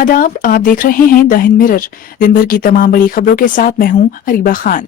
आदाब, आप देख रहे हैं द हिंद मिरर। दिन भर की तमाम बड़ी खबरों के साथ मैं हूं अरीबा खान।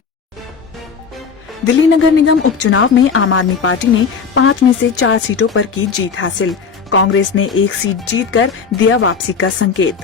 दिल्ली नगर निगम उपचुनाव में आम आदमी पार्टी ने 5 में से 4 सीटों पर की जीत हासिल। कांग्रेस ने 1 सीट जीतकर दिया वापसी का संकेत।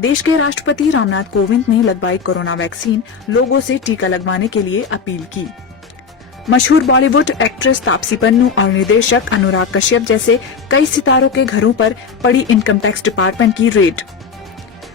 देश के राष्ट्रपति रामनाथ कोविंद ने लगवाई कोरोना वैक्सीन, लोगों से टीका लगवाने के लिए अपील की। मशहूर बॉलीवुड एक्ट्रेस तापसी पन्नू और निर्देशक अनुराग कश्यप जैसे कई सितारों के घरों पर पड़ी इनकम टैक्स डिपार्टमेंट की रेड।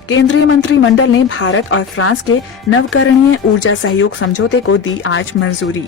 केंद्रीय मंत्रिमंडल ने भारत और फ्रांस के नवकरणीय ऊर्जा सहयोग समझौते को दी आज मंजूरी।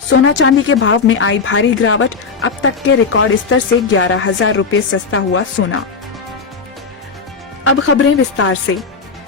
सोना चांदी के भाव में आई भारी गिरावट, अब तक के रिकॉर्ड स्तर से 11,000 रुपए सस्ता हुआ सोना। अब खबरें विस्तार से।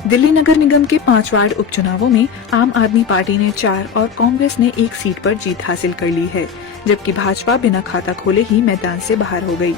दिल्ली नगर निगम के 5 वार्ड उपचुनावों में आम आदमी पार्टी ने 4 और कांग्रेस ने 1 सीट पर जीत हासिल कर ली है, जबकि भाजपा बिना खाता खोले ही मैदान से बाहर हो गई।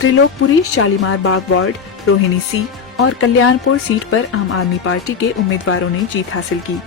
त्रिलोकपुरी, शालीमार बाग वार्ड, रोहिणी सी और कल्याणपुर सीट पर आम आदमी पार्टी के उम्मीदवारों ने जीत हासिल की,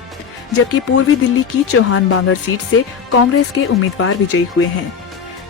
जबकि पूर्वी दिल्ली की चौहान बांगर सीट से कांग्रेस के उम्मीदवार विजयी हुए हैं।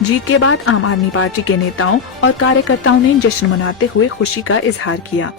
जीत के बाद आम आदमी पार्टी के नेताओं और कार्यकर्ताओं ने जश्न मनाते हुए खुशी का इजहार किया।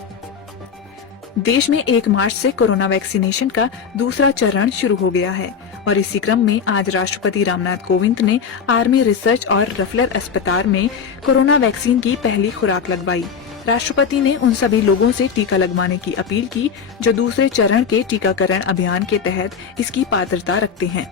देश में 1 मार्च से कोरोना वैक्सीनेशन का दूसरा चरण शुरू हो गया है और इसी क्रम में आज राष्ट्रपति रामनाथ कोविंद ने आर्मी रिसर्च और रफलर अस्पताल में कोरोना वैक्सीन की पहली खुराक लगवाई। राष्ट्रपति ने उन सभी लोगों से टीका लगवाने की अपील की जो दूसरे चरण के टीकाकरण अभियान के तहत इसकी पात्रता रखते हैं।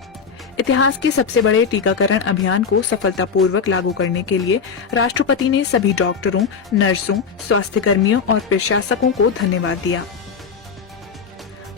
इतिहास के सबसे बड़े टीकाकरण अभियान को सफलतापूर्वक लागू करने के लिए राष्ट्रपति ने सभी डॉक्टरों, नर्सों, स्वास्थ्य कर्मियों और प्रशासकों को धन्यवाद दिया।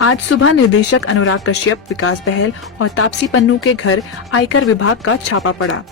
आज सुबह निर्देशक अनुराग कश्यप, विकास बहल और तापसी पन्नू के घर आयकर विभाग का छापा पड़ा।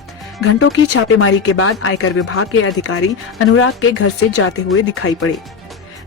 घंटों की छापेमारी के बाद आयकर विभाग के अधिकारी अनुराग के घर से जाते हुए दिखाई पड़े।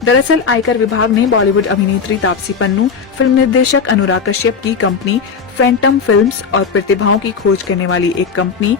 दरअसल आयकर विभाग ने बॉलीवुड अभिनेत्री तापसी पन्नू, फिल्म निर्देशक अनुराग कश्यप की कंपनी फैंटम फिल्म्स और प्रतिभाओं की खोज करने वाली एक कंपनी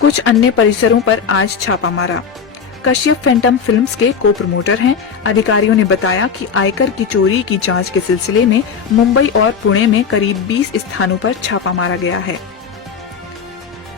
कुछ अन्य परिसरों पर आज छापा मारा। कश्यप फैंटम फिल्म्स के को प्रमोटर हैं। अधिकारियों ने बताया कि आयकर की चोरी की जांच के सिलसिले में मुंबई और पुणे में करीब 20 स्थानों पर छापा मारा गया है।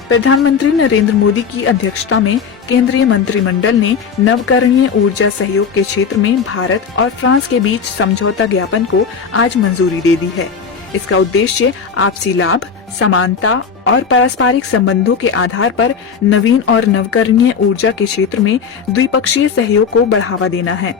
प्रधानमंत्री नरेंद्र मोदी की अध्यक्षता में केंद्रीय मंत्रिमंडल ने नवकरणीय ऊर्जा सहयोग के क्षेत्र में भारत और फ्रांस के बीच समझौता ज्ञापन को आज मंजूरी दे दी है। इसका उद्देश्य आपसी लाभ, समानता और पारस्परिक संबंधों के आधार पर नवीन और नवकरणीय ऊर्जा के क्षेत्र में द्विपक्षीय सहयोग को बढ़ावा देना है।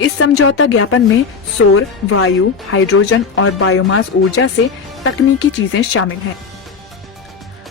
इस समझौता ज्ञापन में सौर, वायु, हाइड्रोजन और बायोमास ऊर्जा से तकनीकी चीजें शामिल हैं।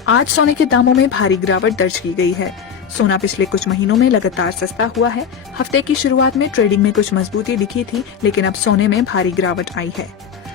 आज सोने के दामों में भारी गिरावट दर्ज की गई है। सोना पिछले कुछ महीनों में लगातार सस्ता हुआ है। हफ्ते की शुरुआत में ट्रेडिंग में कुछ मजबूती दिखी थी, लेकिन अब सोने में भारी गिरावट आई है।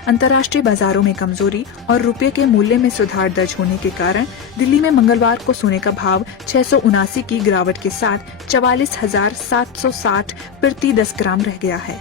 अंतर्राष्ट्रीय बाजारों में कमजोरी और रुपये के मूल्य में सुधार दर्ज होने के कारण दिल्ली में मंगलवार को सोने का भाव 679 की गिरावट के साथ 44,760 प्रति 10 ग्राम रह गया है।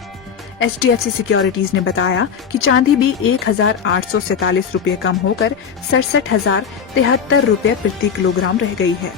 HDFC सिक्योरिटीज ने बताया कि चांदी भी 1,847 रुपये कम होकर 67,073 रुपये प्रति किलोग्राम रह गई है।